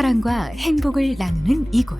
사랑과 행복을 나누는 이곳.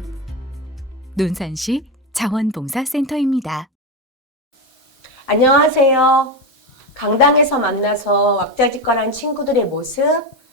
논산시 자원봉사센터입니다. 안녕하세요. 강당에서 만나서 왁자지껄한 친구들의 모습,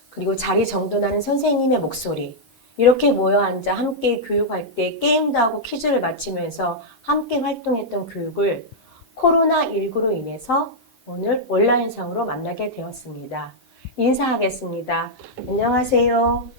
그리고 자리 정돈하는 선생님의 목소리, 이렇게 모여 앉아 함께 교육할 때 게임도 하고 퀴즈를 맞히면서 함께 활동했던 교육을 코로나19로 인해서 오늘 온라인상으로 만나게 되었습니다. 인사하겠습니다. 안녕하세요.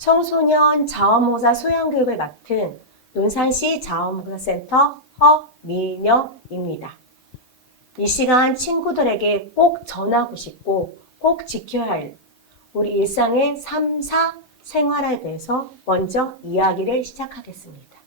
청소년 자원봉사 소양교육을 맡은 논산시 자원봉사센터 허민영입니다. 이 시간 친구들에게 꼭 전하고 싶고 꼭 지켜야 할 우리 일상의 3, 4 생활에 대해서 먼저 이야기를 시작하겠습니다.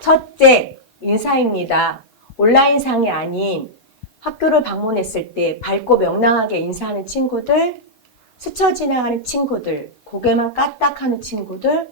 첫째, 인사입니다. 온라인상이 아닌 학교를 방문했을 때 밝고 명랑하게 인사하는 친구들, 스쳐 지나가는 친구들, 고개만 까딱하는 친구들,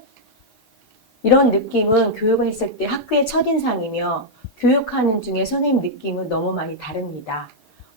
이런 느낌은 교육을 했을 때 학교의 첫인상이며 교육하는 중에 선생님 느낌은 너무 많이 다릅니다.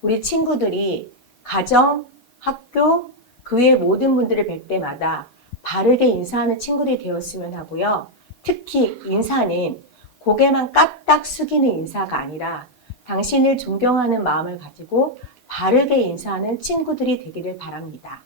우리 친구들이 가정, 학교, 그 외의 모든 분들을 뵐 때마다 바르게 인사하는 친구들이 되었으면 하고요. 특히 인사는 고개만 까딱 숙이는 인사가 아니라 당신을 존경하는 마음을 가지고 바르게 인사하는 친구들이 되기를 바랍니다.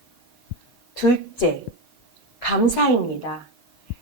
둘째, 감사입니다.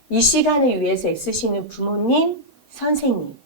이 시간을 위해서 애쓰시는 부모님, 선생님,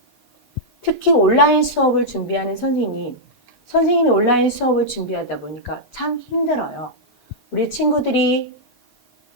특히 온라인 수업을 준비하는 선생님이 온라인 수업을 준비하다 보니까 참 힘들어요. 우리 친구들이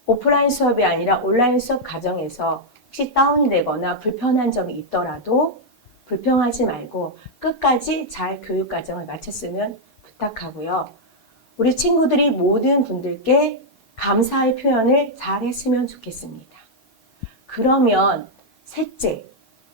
오프라인 수업이 아니라 온라인 수업 과정에서 혹시 다운이 되거나 불편한 점이 있더라도 불평하지 말고 끝까지 잘 교육 과정을 마쳤으면 부탁하고요. 우리 친구들이 모든 분들께 감사의 표현을 잘 했으면 좋겠습니다. 그러면 셋째,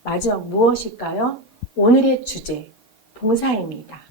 마지막 무엇일까요? 오늘의 주제, 봉사입니다.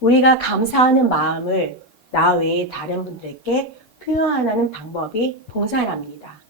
우리가 감사하는 마음을 나 외에 다른 분들께 표현하는 방법이 봉사랍니다.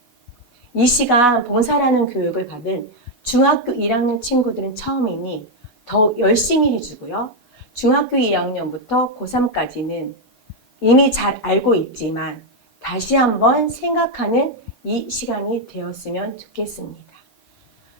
이 시간 봉사라는 교육을 받은 중학교 1학년 친구들은 처음이니 더욱 열심히 해주고요. 중학교 2학년부터 고3까지는 이미 잘 알고 있지만 다시 한번 생각하는 이 시간이 되었으면 좋겠습니다.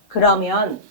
그러면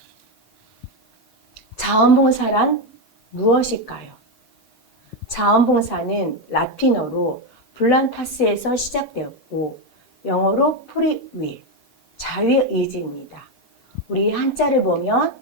자원봉사란 무엇일까요? 자원봉사는 라틴어로 블란타스에서 시작되었고 영어로 프리윌, 자유의 의지입니다. 우리 한자를 보면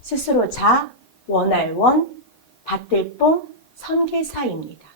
스스로 자, 원할 원, 받들 뽕, 섬길 사입니다.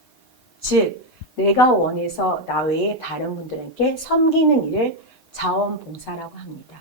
즉, 내가 원해서 나 외에 다른 분들에게 섬기는 일을 자원봉사라고 합니다.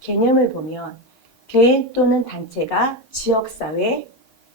개념을 보면 개인 또는 단체가 지역사회,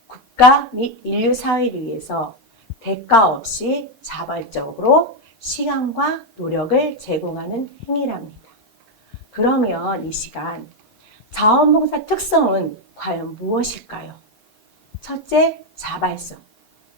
국가 및 인류사회를 위해서 대가 없이 자발적으로 시간과 노력을 제공하는 행위랍니다. 그러면 이 시간 자원봉사 특성은 과연 무엇일까요? 첫째, 자발성.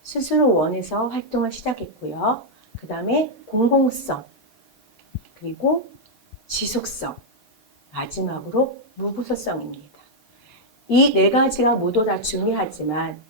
스스로 원해서 활동을 시작했고요. 그 다음에 공공성, 그리고 지속성, 마지막으로 무부서성입니다. 이 네 가지가 모두 다 중요하지만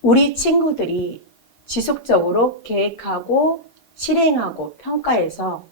우리 친구들이 지속적으로 계획하고 실행하고 평가해서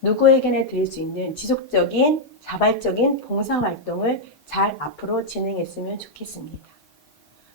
누구에게나 드릴 수 있는 지속적인 자발적인 봉사활동을 잘 앞으로 진행했으면 좋겠습니다.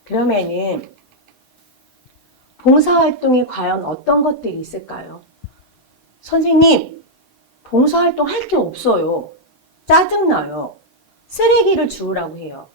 그러면은 봉사활동이 과연 어떤 것들이 있을까요? 선생님, 봉사활동 할 게 없어요. 짜증나요. 쓰레기를 주우라고 해요.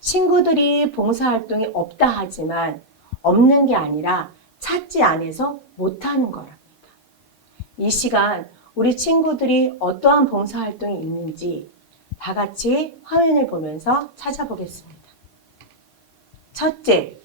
친구들이 봉사활동이 없다 하지만 없는 게 아니라 찾지 않아서 못하는 거랍니다. 이 시간 우리 친구들이 어떠한 봉사활동이 있는지 다 같이 화면을 보면서 찾아보겠습니다. 첫째,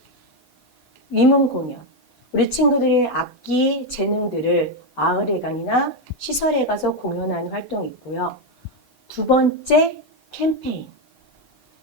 위문공연. 우리 친구들의 악기, 재능들을 마을회관이나 시설에 가서 공연하는 활동이 있고요. 두 번째, 캠페인.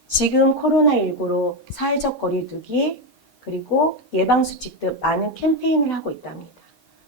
지금 코로나19로 사회적 거리두기 그리고 예방수칙 등 많은 캠페인을 하고 있답니다.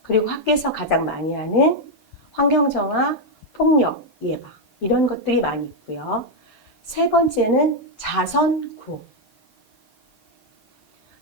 그리고 학교에서 가장 많이 하는 환경정화, 폭력 예방 이런 것들이 많이 있고요. 세 번째는 자선구.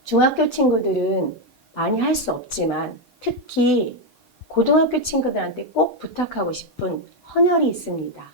중학교 친구들은 많이 할 수 없지만 특히 고등학교 친구들한테 꼭 부탁하고 싶은 헌혈이 있습니다.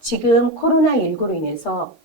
지금 코로나19로 인해서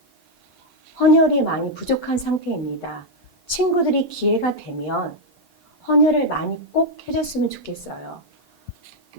헌혈이 많이 부족한 상태입니다. 친구들이 기회가 되면 헌혈을 많이 꼭 해줬으면 좋겠어요.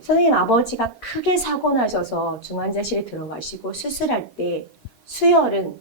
선생님 아버지가 크게 사고 나셔서 중환자실에 들어가시고 수술할 때 수혈은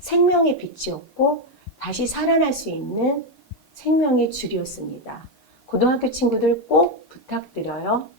생명의 빛이었고 다시 살아날 수 있는 생명의 줄이었습니다. 고등학교 친구들 꼭 부탁드려요.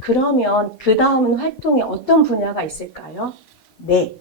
그러면 그 다음은 활동에 어떤 분야가 있을까요? 네.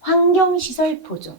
환경시설 보존.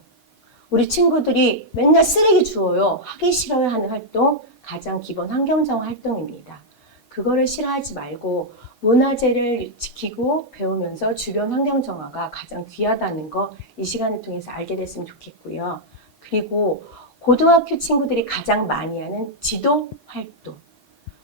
우리 친구들이 맨날 쓰레기 주워요. 하기 싫어요 하는 활동, 가장 기본 환경정화 활동입니다. 그거를 싫어하지 말고 문화재를 지키고 배우면서 주변 환경정화가 가장 귀하다는 거 이 시간을 통해서 알게 됐으면 좋겠고요. 그리고 고등학교 친구들이 가장 많이 하는 지도 활동.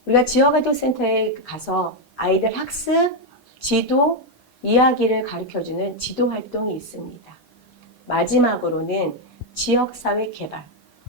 우리가 지역아동센터에 가서 아이들 학습, 지도, 이야기를 가르쳐주는 지도 활동이 있습니다. 마지막으로는 지역사회 개발.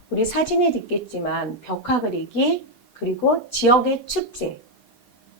우리 사진에 듣겠지만 벽화 그리기, 그리고 지역의 축제.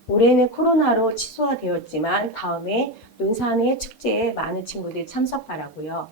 올해는 코로나로 취소가 되었지만 다음에 논산의 축제에 많은 친구들이 참석 바라고요.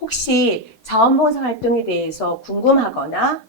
혹시 자원봉사 활동에 대해서 궁금하거나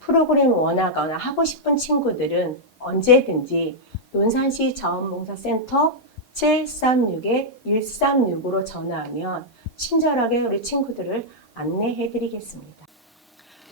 프로그램을 원하거나 하고 싶은 친구들은 언제든지 논산시 자원봉사센터 736-1365로 전화하면 친절하게 우리 친구들을 안내해 드리겠습니다.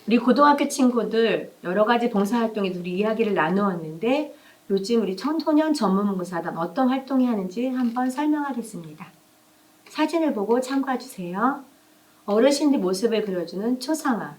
우리 고등학교 친구들 여러 가지 봉사활동에 우리 이야기를 나누었는데 요즘 우리 청소년 전문봉사단 어떤 활동이 하는지 한번 설명하겠습니다. 사진을 보고 참고해 주세요. 어르신들 모습을 그려주는 초상화.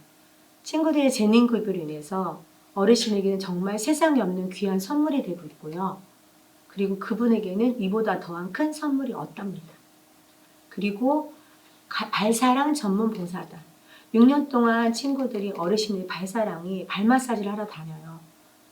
친구들의 재능 구입으로 인해서 어르신에게는 정말 세상에 없는 귀한 선물이 되고 있고요. 그리고 그분에게는 이보다 더한 큰 선물이 없답니다. 그리고 발사랑 전문 봉사단. 6년 동안 친구들이 어르신의 발사랑이 발 마사지를 하러 다녀요.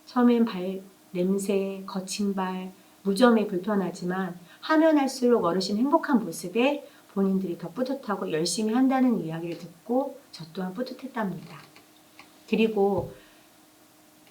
처음엔 발 냄새, 거친 발, 무좀에 불편하지만 하면 할수록 어르신 행복한 모습에 본인들이 더 뿌듯하고 열심히 한다는 이야기를 듣고 저 또한 뿌듯했답니다. 그리고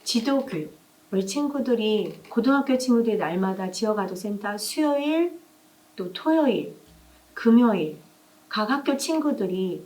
지도교육. 우리 친구들이 고등학교 친구들이 날마다 지역아동센터 수요일 또 토요일, 금요일 각 학교 친구들이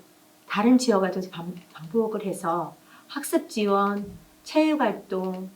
다른 지역아동에서 방북을 해서 학습 지원, 체육활동,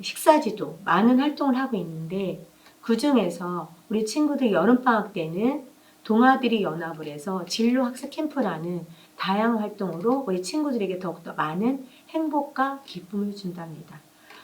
식사지도 많은 활동을 하고 있는데 그 중에서 우리 친구들 여름방학 때는 동아들이 연합을 해서 진로학습 캠프라는 다양한 활동으로 우리 친구들에게 더욱더 많은 행복과 기쁨을 준답니다.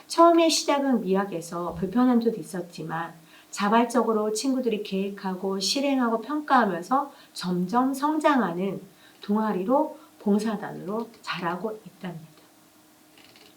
처음에 시작은 미약해서 불편한 점도 있었지만 자발적으로 친구들이 계획하고 실행하고 평가하면서 점점 성장하는 동아리로 봉사단으로 자라고 있답니다.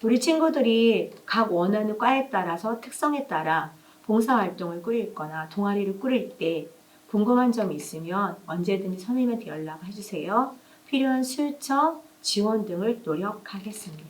우리 친구들이 각 원하는 과에 따라서 특성에 따라 봉사활동을 꾸리거나 동아리를 꾸릴 때 궁금한 점이 있으면 언제든지 선생님한테 연락해 주세요. 필요한 출처, 지원 등을 노력하겠습니다.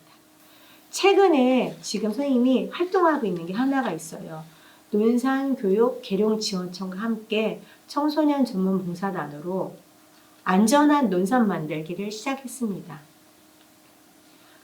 최근에 지금 선생님이 활동하고 있는 게 하나가 있어요. 논산교육계룡지원청과 함께 청소년 전문 봉사단으로 안전한 논산 만들기를 시작했습니다.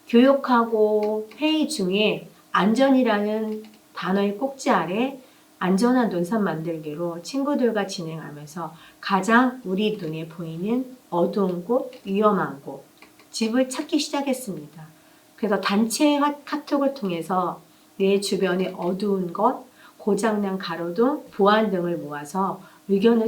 교육하고 회의 중에 안전이라는 단어의 꼭지 아래 안전한 논산 만들기로 친구들과 진행하면서 가장 우리 눈에 보이는 어두운 곳, 위험한 곳, 집을 찾기 시작했습니다. 그래서 단체 카톡을 통해서 내 주변의 어두운 것, 고장난 가로등, 보안 등을 모아서 의견을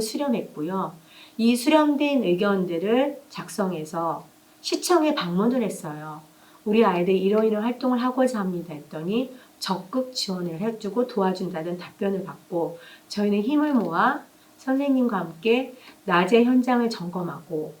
수렴했고요. 이 수렴된 의견들을 작성해서 시청에 방문을 했어요. 우리 아이들이 이러이러한 활동을 하고자 합니다 했더니 적극 지원을 해주고 도와준다는 답변을 받고 저희는 힘을 모아 선생님과 함께 낮에 현장을 점검하고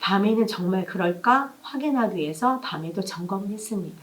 밤에는 정말 그럴까 확인하기 위해서 밤에도 점검을 했습니다.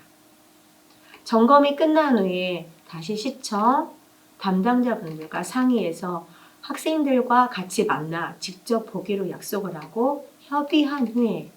점검이 끝난 후에 다시 시청 담당자분들과 상의해서 학생들과 같이 만나 직접 보기로 약속을 하고 협의한 후에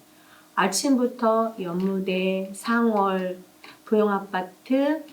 아침부터 연무대, 상월, 부영아파트,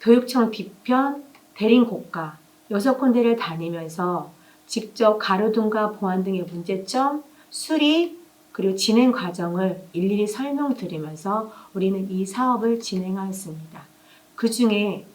교육청 뒤편, 대림고가 6군데를 다니면서 직접 가로등과 보안 등의 문제점, 수립, 그리고 진행 과정을 일일이 설명드리면서 우리는 이 사업을 진행하였습니다. 그 중에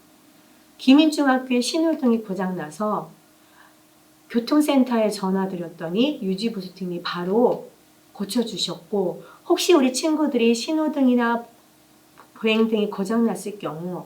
기민중학교의 신호등이 고장나서 교통센터에 전화드렸더니 유지보수팀이 바로 고쳐주셨고, 혹시 우리 친구들이 신호등이나 보행등이 고장났을 경우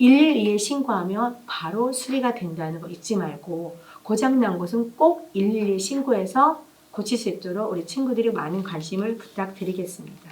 112에 신고하면 바로 수리가 된다는 거 잊지 말고, 고장난 곳은 꼭 112에 신고해서 고칠 수 있도록 우리 친구들이 많은 관심을 부탁드리겠습니다.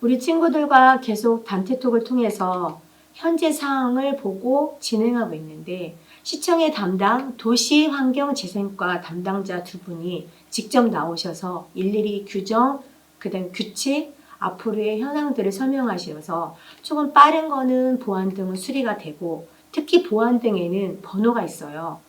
우리 친구들과 계속 단체톡을 통해서 현재 상황을 보고 진행하고 있는데, 시청의 담당 도시환경재생과 담당자 두 분이 직접 나오셔서 일일이 규정, 그다음 규칙, 앞으로의 현황들을 설명하셔서 조금 빠른 거는 보안등은 수리가 되고, 특히 보안등에는 번호가 있어요.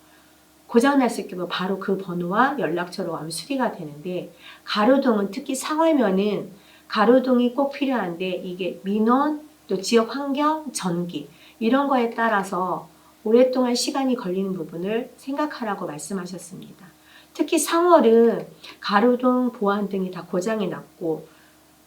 고장났을 경우 바로 그 번호와 연락처로 가면 수리가 되는데, 가로등은 특히 상월면은 가로등이 꼭 필요한데, 이게 민원, 또 지역 환경, 전기 이런 거에 따라서 오랫동안 시간이 걸리는 부분을 생각하라고 말씀하셨습니다. 특히 상월은 가로등, 보안등이 다 고장이 났고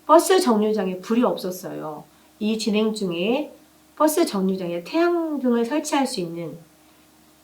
버스 정류장에 불이 없었어요. 이 진행 중에 버스 정류장에 태양등을 설치할 수 있는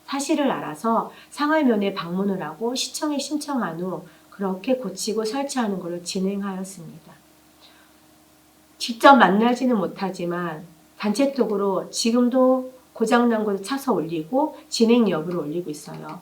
사실을 알아서 상월면에 방문을 하고 시청에 신청한 후 그렇게 고치고 설치하는 걸로 진행하였습니다. 직접 만나지는 못하지만 단체톡으로 지금도 고장난 곳에 차서 올리고 진행 여부를 올리고 있어요.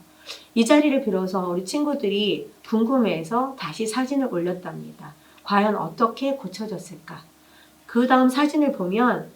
이 자리를 빌어서 우리 친구들이 궁금해해서 다시 사진을 올렸답니다. 과연 어떻게 고쳐졌을까? 그 다음 사진을 보면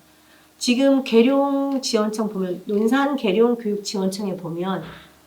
지금 계룡지원청 보면 논산 계룡교육지원청에 보면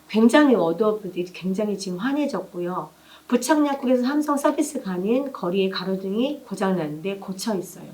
굉장히 어두워불이 굉장히 지금 환해졌고요. 부착약국에서 삼성 서비스 가는 거리의 가로등이 고장났는데 고쳐 있어요.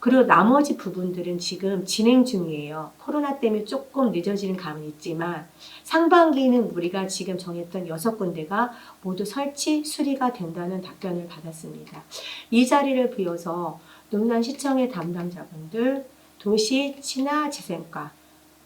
그리고 나머지 부분들은 지금 진행 중이에요. 코로나 때문에 조금 늦어지는 감은 있지만 상반기는 우리가 지금 정했던 6군데가 모두 설치, 수리가 된다는 답변을 받았습니다. 이 자리를 비워서 논산시청의 담당자분들, 도시 친화재생과,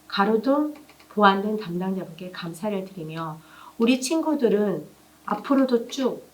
가로등, 보안등 담당자분께 감사를 드리며, 우리 친구들은 앞으로도 쭉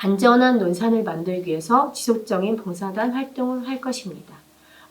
안전한 논산을 만들기 위해서 지속적인 봉사단 활동을 할 것입니다.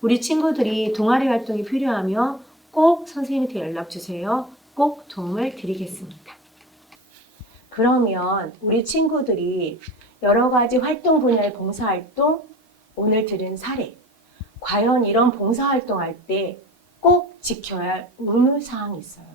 우리 친구들이 동아리 활동이 필요하면 꼭 선생님한테 연락 주세요. 꼭 도움을 드리겠습니다. 그러면 우리 친구들이 여러 가지 활동 분야의 봉사활동, 오늘 들은 사례, 과연 이런 봉사활동할 때 꼭 지켜야 할 의무사항이 있어요.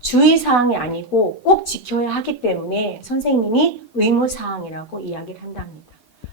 주의사항이 아니고 꼭 지켜야 하기 때문에 선생님이 의무사항이라고 이야기를 한답니다.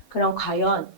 그럼 과연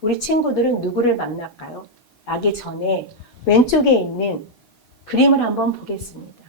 우리 친구들은 누구를 만날까요? 나기 전에 왼쪽에 있는 그림을 한번 보겠습니다.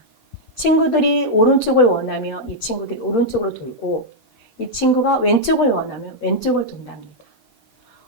친구들이 오른쪽을 원하면 이 친구들이 오른쪽으로 돌고, 이 친구가 왼쪽을 원하면 왼쪽을 돈답니다.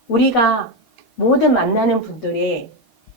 우리가 모든 만나는 분들의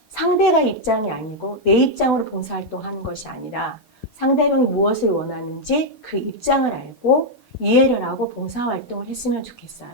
상대가 입장이 아니고 내 입장으로 봉사활동하는 것이 아니라 상대방이 무엇을 원하는지 그 입장을 알고 이해를 하고 봉사활동을 했으면 좋겠어요.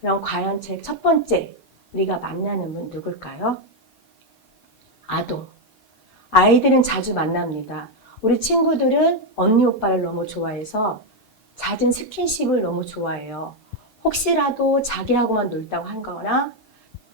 그럼 과연 제일 첫 번째 우리가 만나는 분 누굴까요? 아동. 아이들은 자주 만납니다. 우리 친구들은 언니 오빠를 너무 좋아해서 잦은 스킨십을 너무 좋아해요. 혹시라도 자기하고만 놀다고 한거나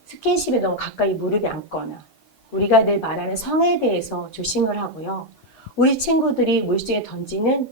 스킨십에 너무 가까이 무릎에 앉거나, 우리가 늘 말하는 성에 대해서 조심을 하고요. 우리 친구들이 물속에 던지는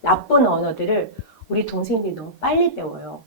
나쁜 언어들을 우리 동생들이 너무 빨리 배워요.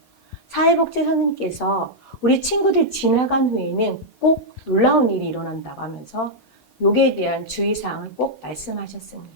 사회복지 선생님께서 우리 친구들 지나간 후에는 꼭 놀라운 일이 일어난다고 하면서 욕에 대한 주의사항을 꼭 말씀하셨습니다.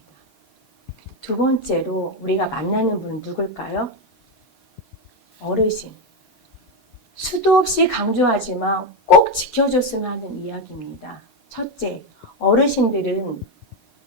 두 번째로 우리가 만나는 분은 누굴까요? 어르신. 수도 없이 강조하지만 꼭 지켜줬으면 하는 이야기입니다. 첫째, 어르신들은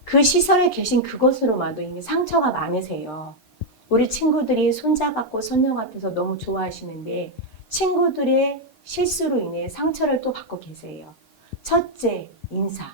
그 시설에 계신 그것으로만도 이미 상처가 많으세요. 우리 친구들이 손자 같고 손녀 같아서 너무 좋아하시는데 친구들의 실수로 인해 상처를 또 받고 계세요. 첫째, 인사.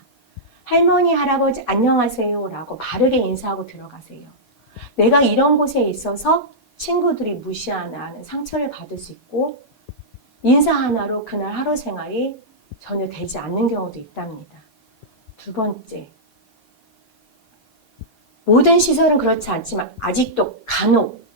할머니, 할아버지 안녕하세요 라고 바르게 인사하고 들어가세요. 내가 이런 곳에 있어서 친구들이 무시하나 하는 상처를 받을 수 있고, 인사 하나로 그날 하루 생활이 전혀 되지 않는 경우도 있답니다. 두 번째, 모든 시설은 그렇지 않지만 아직도 간혹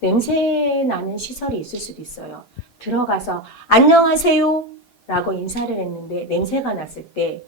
냄새 나는 시설이 있을 수도 있어요. 들어가서 안녕하세요 라고 인사를 했는데 냄새가 났을 때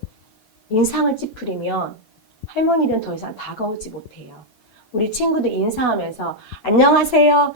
인상을 찌푸리면 할머니는 더 이상 다가오지 못해요. 우리 친구들 인사하면서 안녕하세요.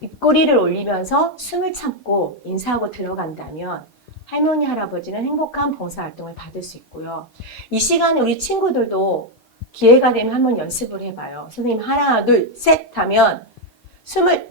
입꼬리를 올리면서 숨을 참고 인사하고 들어간다면 할머니, 할아버지는 행복한 봉사활동을 받을 수 있고요. 이 시간에 우리 친구들도 기회가 되면 한번 연습을 해봐요. 선생님 하나, 둘, 셋 하면 숨을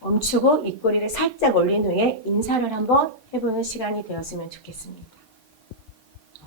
멈추고 입꼬리를 살짝 올린 후에 인사를 한번 해보는 시간이 되었으면 좋겠습니다.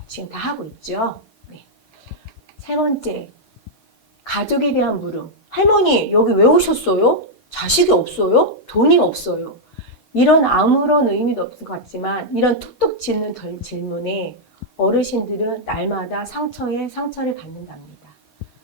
지금 다 하고 있죠? 네. 세 번째, 가족에 대한 물음. 할머니, 여기 왜 오셨어요? 자식이 없어요? 돈이 없어요? 이런 아무런 의미도 없을 것 같지만 이런 툭툭 짓는 질문에 어르신들은 날마다 상처에 상처를 받는답니다.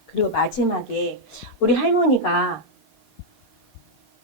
그리고 마지막에 우리 할머니가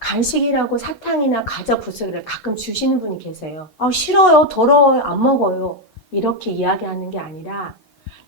간식이라고 사탕이나 과자 부스를 가끔 주시는 분이 계세요. 싫어요, 더러워요, 안 먹어요. 이렇게 이야기하는 게 아니라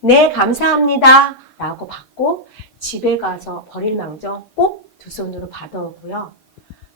네, 감사합니다 라고 받고 집에 가서 버릴 망정 꼭 두 손으로 받아오고요.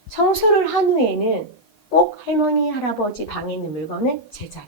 청소를 한 후에는 꼭 할머니, 할아버지 방에 있는 물건은 제자리.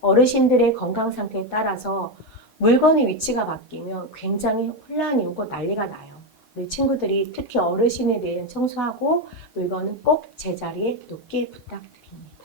어르신들의 건강 상태에 따라서 물건의 위치가 바뀌면 굉장히 혼란이 오고 난리가 나요. 우리 친구들이 특히 어르신에 대한 청소하고 물건은 꼭 제자리에 놓게 부탁드립니다.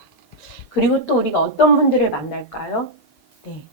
그리고 또 우리가 어떤 분들을 만날까요? 네,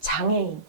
장애인.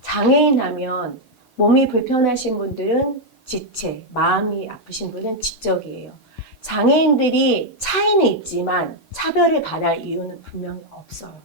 장애인 하면 몸이 불편하신 분들은 지체, 마음이 아프신 분은 지적이에요. 장애인들이 차이는 있지만 차별을 받을 이유는 분명히 없어요.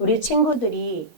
우리 친구들이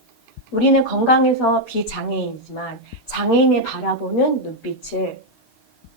우리는 건강해서 비장애인이지만 장애인을 바라보는 눈빛을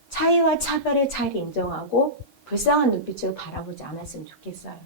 차이와 차별의 차이를 인정하고 불쌍한 눈빛으로 바라보지 않았으면 좋겠어요.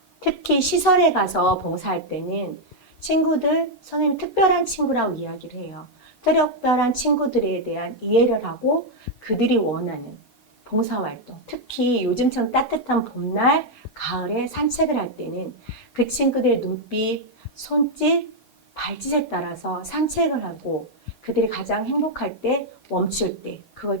특히 시설에 가서 봉사할 때는 친구들, 선생님 특별한 친구라고 이야기를 해요. 특별한 친구들에 대한 이해를 하고 그들이 원하는 봉사활동, 특히 요즘처럼 따뜻한 봄날, 가을에 산책을 할 때는 그 친구들의 눈빛, 손짓, 발짓에 따라서 산책을 하고 그들이 가장 행복할 때, 멈출 때 그걸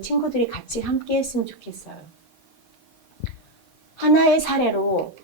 친구들이 같이 함께 했으면 좋겠어요. 하나의 사례로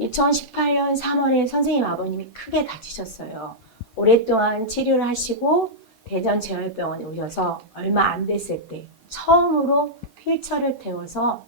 2018년 3월에 선생님 아버님이 크게 다치셨어요. 오랫동안 치료를 하시고 대전 재활병원에 오셔서 얼마 안 됐을 때 처음으로 휠체어를 태워서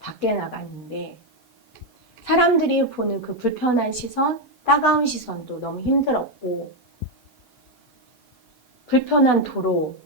밖에 나갔는데 사람들이 보는 그 불편한 시선, 따가운 시선도 너무 힘들었고 불편한 도로,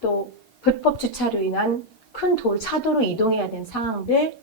또 불법 주차로 인한 큰 차도로 이동해야 되는 상황들,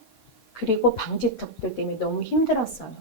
그리고 방지턱들 때문에 너무 힘들었어요.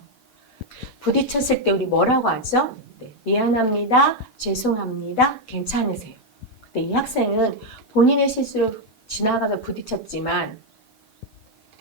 부딪혔을 때 우리 뭐라고 하죠? 네, 미안합니다, 죄송합니다, 괜찮으세요. 근데 이 학생은 본인의 실수로 지나가서 부딪혔지만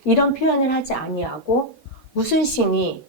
이런 표현을 하지 아니하고 무슨 신이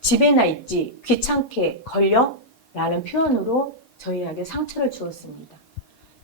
집에나 있지 귀찮게 걸려? 라는 표현으로 저희에게 상처를 주었습니다.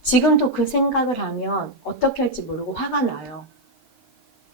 지금도 그 생각을 하면 어떻게 할지 모르고 화가 나요.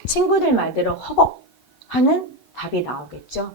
친구들 말대로 허걱 하는 답이 나오겠죠.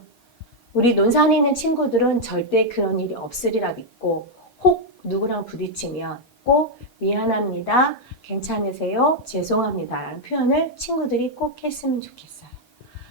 우리 논산에 있는 친구들은 절대 그런 일이 없으리라 믿고 혹 누구랑 부딪히면 꼭 미안합니다, 괜찮으세요, 죄송합니다 라는 표현을 친구들이 꼭 했으면 좋겠어요.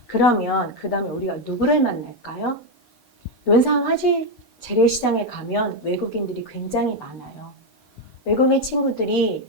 그러면 그 다음에 우리가 누구를 만날까요? 논산 화지 재래시장에 가면 외국인들이 굉장히 많아요. 외국인 친구들이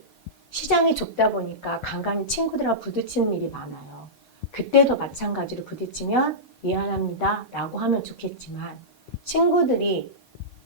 시장이 좁다 보니까 간간히 친구들하고 부딪히는 일이 많아요. 그때도 마찬가지로 부딪히면 미안합니다 라고 하면 좋겠지만 친구들이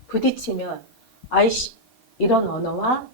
부딪히면 아이씨 이런 언어와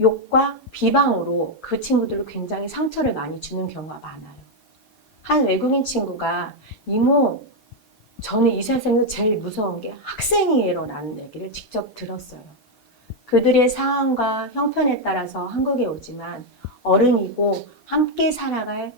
욕과 비방으로 그 친구들로 굉장히 상처를 많이 주는 경우가 많아요. 한 외국인 친구가 이모 저는 이 세상에서 제일 무서운 게 학생이에요 라는 얘기를 직접 들었어요. 그들의 상황과 형편에 따라서 한국에 오지만 어른이고 함께 살아갈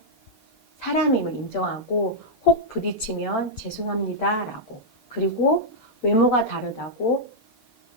사람임을 인정하고 혹 부딪히면 죄송합니다 라고, 그리고 외모가 다르다고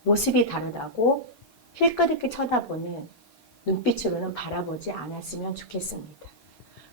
모습이 다르다고 힐끗힐끗 쳐다보는 눈빛으로는 바라보지 않았으면 좋겠습니다.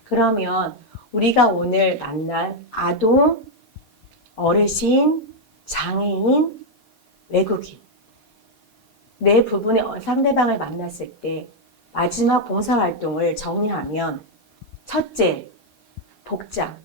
그러면 우리가 오늘 만난 아동, 어르신, 장애인, 외국인 네 부분의 상대방을 만났을 때 마지막 봉사활동을 정리하면 첫째, 복장.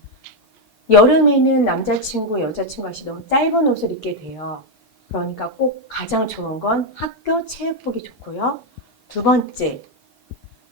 여름에는 남자친구, 여자친구 같이 너무 짧은 옷을 입게 돼요. 그러니까 꼭 가장 좋은 건 학교 체육복이 좋고요. 두 번째,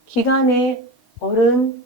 기간에 어른,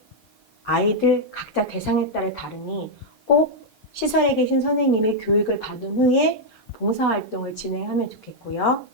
아이들 각자 대상에 따라 다르니 꼭 시설에 계신 선생님의 교육을 받은 후에 봉사활동을 진행하면 좋겠고요.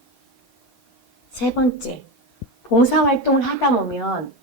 세 번째, 봉사활동을 하다 보면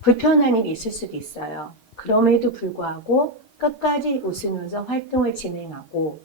불편한 일이 있을 수도 있어요. 그럼에도 불구하고 끝까지 웃으면서 활동을 진행하고,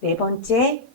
네 번째,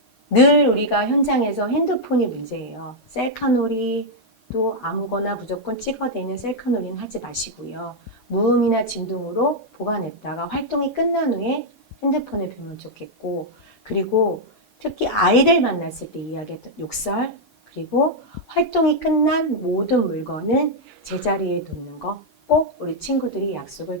늘 우리가 현장에서 핸드폰이 문제예요. 셀카놀이, 또 아무거나 무조건 찍어대는 셀카놀이는 하지 마시고요. 무음이나 진동으로 보관했다가 활동이 끝난 후에 핸드폰을 보면 좋겠고, 그리고 특히 아이들 만났을 때 이야기했던 욕설, 그리고 활동이 끝난 모든 물건은 제자리에 놓는 거 꼭 우리 친구들이 약속을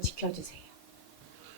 지켜주세요.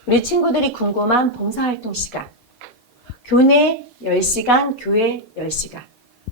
우리 친구들이 궁금한 봉사활동 시간. 교내 10시간, 교회 10시간.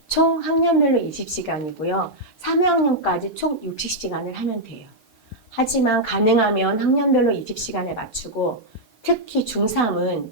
총 학년별로 20시간이고요. 3학년까지 총 60시간을 하면 돼요. 하지만 가능하면 학년별로 20시간을 맞추고, 특히 중3은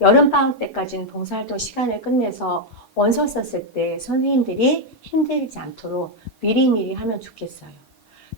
여름방학 때까지는 봉사활동 시간을 끝내서 원서 썼을 때 선생님들이 힘들지 않도록 미리미리 하면 좋겠어요.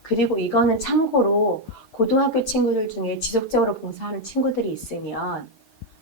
그리고 이거는 참고로 고등학교 친구들 중에 지속적으로 봉사하는 친구들이 있으면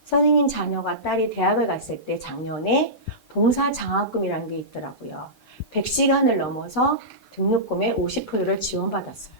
선생님 자녀가 딸이 대학을 갔을 때 작년에 봉사장학금이라는 게 있더라고요. 100시간을 넘어서 등록금의 50%를 지원받았어요.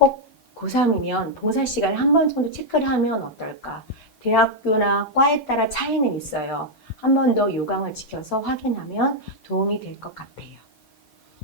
혹 고3이면 봉사시간을 한 번 정도 체크를 하면 어떨까? 대학교나 과에 따라 차이는 있어요. 한 번 더 요강을 지켜서 확인하면 도움이 될 것 같아요.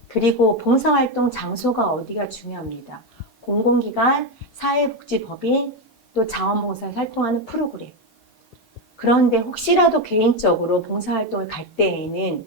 그리고 봉사활동 장소가 어디가 중요합니다. 공공기관, 사회복지법인, 또 자원봉사에 활동하는 프로그램. 그런데 혹시라도 개인적으로 봉사활동을 갈 때에는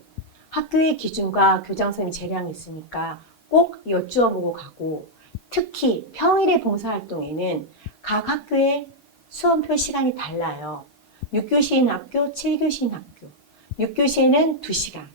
학교의 기준과 교장선생님 재량이 있으니까 꼭 여쭈어보고 가고, 특히 평일의 봉사활동에는 각 학교의 수험표 시간이 달라요. 6교시인 학교, 7교시인 학교. 6교시에는 2시간,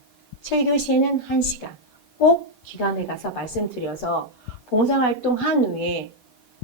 7교시에는 1시간. 꼭 기관에 가서 말씀드려서 봉사활동 한 후에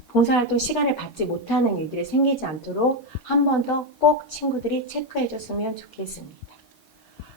봉사활동 시간을 받지 못하는 일들이 생기지 않도록 한 번 더 꼭 친구들이 체크해 줬으면 좋겠습니다.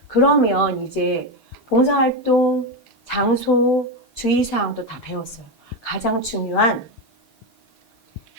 그러면 이제 봉사활동 장소 주의사항도 다 배웠어요. 가장 중요한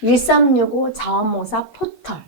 1365 자원봉사 포털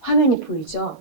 화면이 보이죠?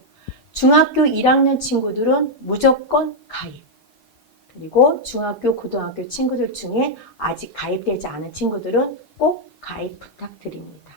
중학교 1학년 친구들은 무조건 가입. 그리고 중학교, 고등학교 친구들 중에 아직 가입되지 않은 친구들은 꼭 가입 부탁드립니다.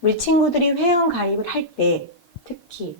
우리 친구들이 회원 가입을 할 때 특히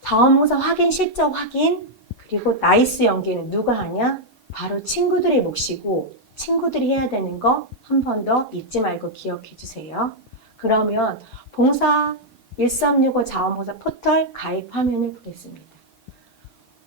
자원봉사 확인, 실적 확인, 그리고 나이스 연계는 누가 하냐? 바로 친구들의 몫이고 친구들이 해야 되는 거 한 번 더 잊지 말고 기억해 주세요. 그러면 봉사 1365 자원봉사 포털 가입 화면을 보겠습니다.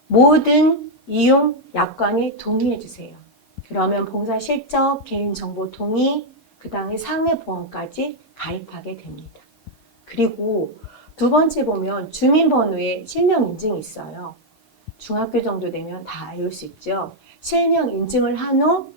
모든 이용 약관에 동의해 주세요. 그러면 봉사 실적, 개인정보 동의, 그 다음에 상해보험까지 가입하게 됩니다. 그리고 두 번째 보면 주민번호에 실명 인증이 있어요. 중학교 정도 되면 다 외울 수 있죠. 실명 인증을 한 후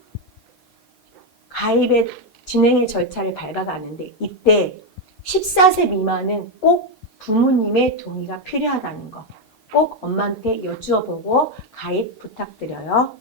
가입의 진행의 절차를 밟아가는데 이때 14세 미만은 꼭 부모님의 동의가 필요하다는 거. 꼭 엄마한테 여쭈어보고 가입 부탁드려요.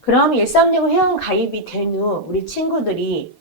그럼 1365 회원 가입이 된 후 우리 친구들이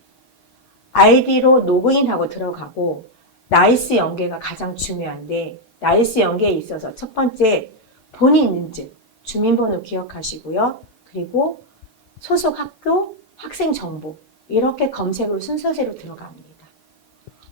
아이디로 로그인하고 들어가고 나이스 연계가 가장 중요한데 나이스 연계에 있어서 첫 번째 본인 인증, 주민번호 기억하시고요. 그리고 소속 학교, 학생 정보 이렇게 검색으로 순서대로 들어갑니다.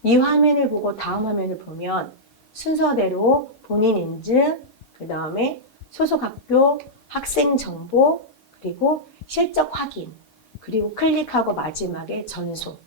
이 화면을 보고 다음 화면을 보면 순서대로 본인 인증, 그 다음에 소속 학교, 학생 정보, 그리고 실적 확인, 그리고 클릭하고 마지막에 전소.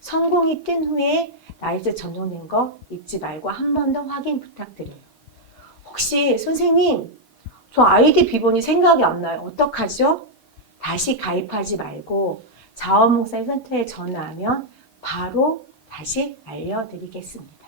성공이 뜬 후에 나이스 전송된 거 잊지 말고 한 번 더 확인 부탁드려요. 혹시 선생님, 저 아이디 비번이 생각이 안 나요. 어떡하죠? 다시 가입하지 말고 자원봉사 센터에 전화하면 바로 다시 알려드리겠습니다.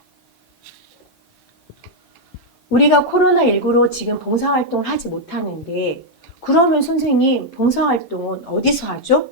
우리가 코로나19로 지금 봉사활동을 하지 못하는데 그러면 선생님 봉사활동은 어디서 하죠?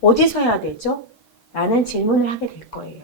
어디서 해야 되죠? 라는 질문을 하게 될 거예요.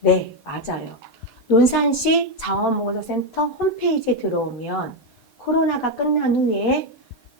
네, 맞아요. 논산시 자원봉사센터 홈페이지에 들어오면 코로나가 끝난 후에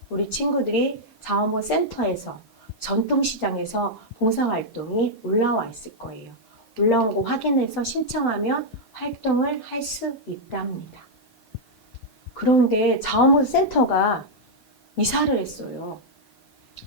우리 친구들이 자원봉사센터에서 전통시장에서 봉사활동이 올라와 있을 거예요. 올라온 거 확인해서 신청하면 활동을 할 수 있답니다. 그런데 자원봉사센터가 이사를 했어요.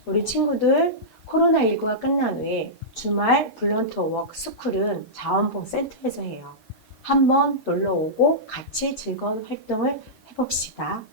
우리 친구들 코로나19가 끝난 후에 주말 블런터 워크 스쿨은 자원봉사센터에서 해요. 한번 놀러 오고 같이 즐거운 활동을 해봅시다.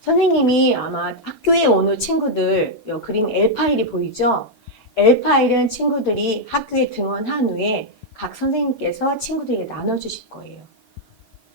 선생님이 아마 학교에 오는 친구들, 요 그림 L 파일이 보이죠? L 파일은 친구들이 학교에 등원한 후에 각 선생님께서 친구들에게 나눠주실 거예요.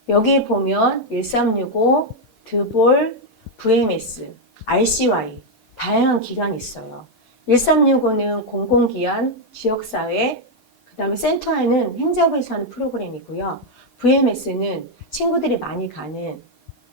여기에 보면 1365, 드볼, VMS, RCY 다양한 기관이 있어요. 1365는 공공기관, 지역사회, 그 다음에 센터에는 행정부에서 하는 프로그램이고요. VMS는 친구들이 많이 가는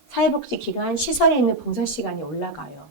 사회복지기관 시설에 있는 봉사시간이 올라가요.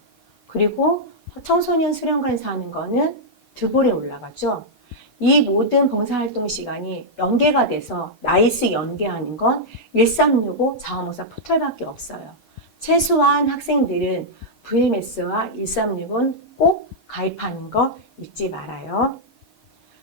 그리고 청소년 수련관에서 하는 거는 드볼에 올라가죠. 이 모든 봉사활동 시간이 연계가 돼서 나이스 연계하는 건 1365 자원봉사 포털밖에 없어요. 최소한 학생들은 VMS와 1365는 꼭 가입하는 거 잊지 말아요.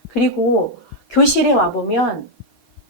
그리고 교실에 와보면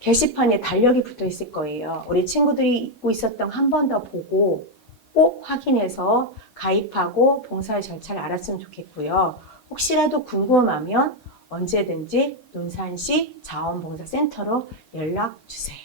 게시판에 달력이 붙어 있을 거예요. 우리 친구들이 잊고 있었던 한 번 더 보고 꼭 확인해서 가입하고 봉사의 절차를 알았으면 좋겠고요. 혹시라도 궁금하면 언제든지 논산시 자원봉사센터로 연락 주세요.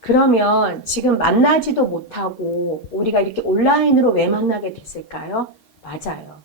그러면 지금 만나지도 못하고 우리가 이렇게 온라인으로 왜 만나게 됐을까요? 맞아요.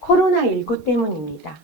코로나19 때문입니다.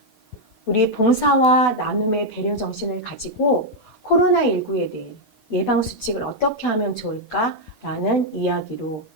우리 봉사와 나눔의 배려 정신을 가지고 코로나19에 대해 예방수칙을 어떻게 하면 좋을까라는 이야기로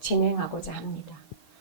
진행하고자 합니다.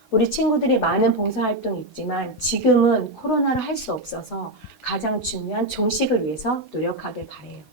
우리 친구들이 많은 봉사활동이 있지만 지금은 코로나를 할 수 없어서 가장 중요한 종식을 위해서 노력하길 바라요.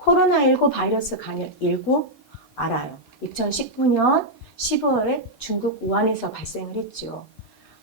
코로나19 바이러스 간염 19 알아요. 2019년 15월에 중국 우한에서 발생을 했죠.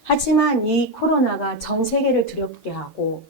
하지만 이 코로나가 전 세계를 두렵게 하고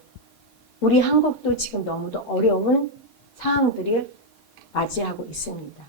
우리 한국도 지금 너무도 어려운 상황들을 맞이하고 있습니다.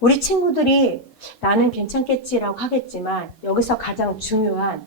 우리 친구들이 나는 괜찮겠지라고 하겠지만 여기서 가장 중요한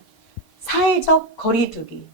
사회적 거리두기.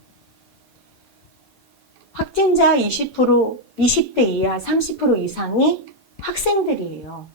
확진자 20% 이하 30% 이상이 학생들이에요.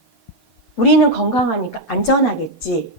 우리는 건강하니까 안전하겠지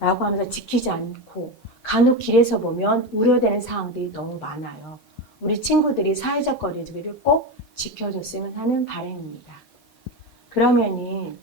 라고 하면서 지키지 않고 간혹 길에서 보면 우려되는 상황들이 너무 많아요. 우리 친구들이 사회적 거리두기를 꼭 지켜줬으면 하는 바람입니다. 그러면은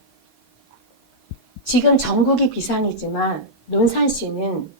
지금 전국이 비상이지만 논산시는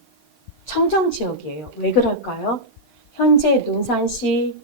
청정지역이에요. 왜 그럴까요? 현재 논산시,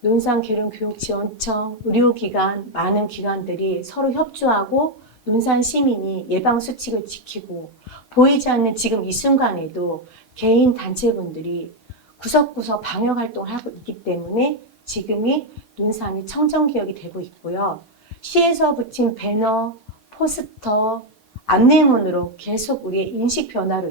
논산계룡교육지원청, 의료기관, 많은 기관들이 서로 협조하고 논산 시민이 예방수칙을 지키고 보이지 않는 지금 이 순간에도 개인 단체분들이 구석구석 방역활동을 하고 있기 때문에 지금이 논산이 청정기억이 되고 있고요. 시에서 붙인 배너, 포스터, 안내문으로 계속 우리의 인식 변화로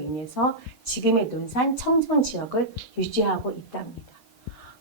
인해서 지금의 논산 청정지역을 유지하고 있답니다.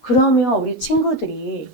그러면 우리 친구들이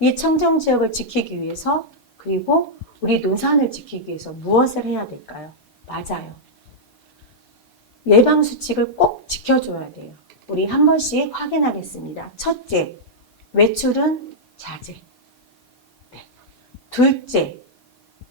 이 청정지역을 지키기 위해서 그리고 우리 논산을 지키기 위해서 무엇을 해야 될까요? 맞아요. 예방수칙을 꼭 지켜줘야 돼요. 우리 한 번씩 확인하겠습니다. 첫째, 외출은 자제. 네. 둘째,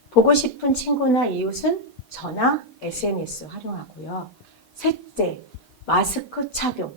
보고 싶은 친구나 이웃은 전화, SNS 활용하고요. 셋째, 마스크 착용.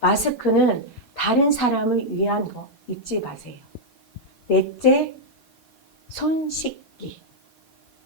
마스크는 다른 사람을 위한 거 잊지 마세요. 넷째, 손 씻기.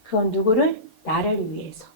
그건 누구를? 나를 위해서.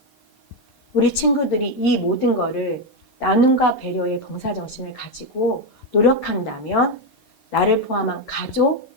우리 친구들이 이 모든 거를 나눔과 배려의 봉사정신을 가지고 노력한다면 나를 포함한 가족,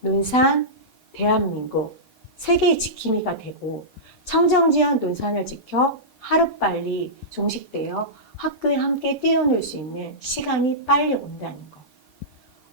논산, 대한민국, 세계의 지킴이가 되고 청정지역 논산을 지켜 하루빨리 종식되어 학교에 함께 뛰어놀 수 있는 시간이 빨리 온다는 거.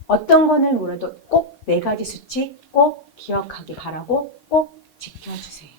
어떤 거는 몰라도 꼭 4가지 수칙 꼭 기억하기 바라고 꼭 지켜주세요.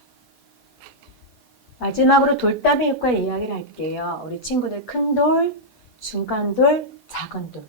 마지막으로 돌담의 효과 이야기를 할게요. 우리 친구들 큰 돌, 중간 돌, 작은 돌.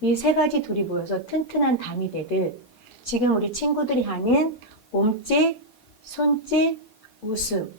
이 세 가지 돌이 모여서 튼튼한 담이 되듯 지금 우리 친구들이 하는 몸짓, 손짓, 웃음,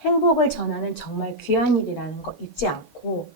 행복을 전하는 정말 귀한 일이라는 거 잊지 않고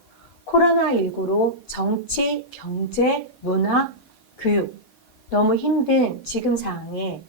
코로나19로 정치, 경제, 문화, 교육 너무 힘든 지금 상황에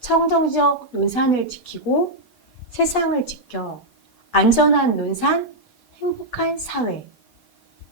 청정지역 논산을 지키고 세상을 지켜 안전한 논산, 행복한 사회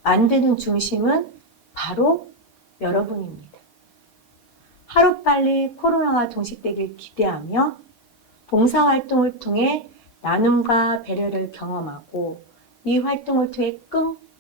만드는 중심은 바로 여러분입니다. 하루빨리 코로나가 종식되길 기대하며 봉사활동을 통해 나눔과 배려를 경험하고 이 활동을 통해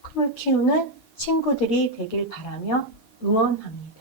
꿈을 키우는 친구들이 되길 바라며 응원합니다.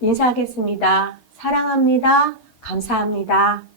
인사하겠습니다. 사랑합니다. 감사합니다.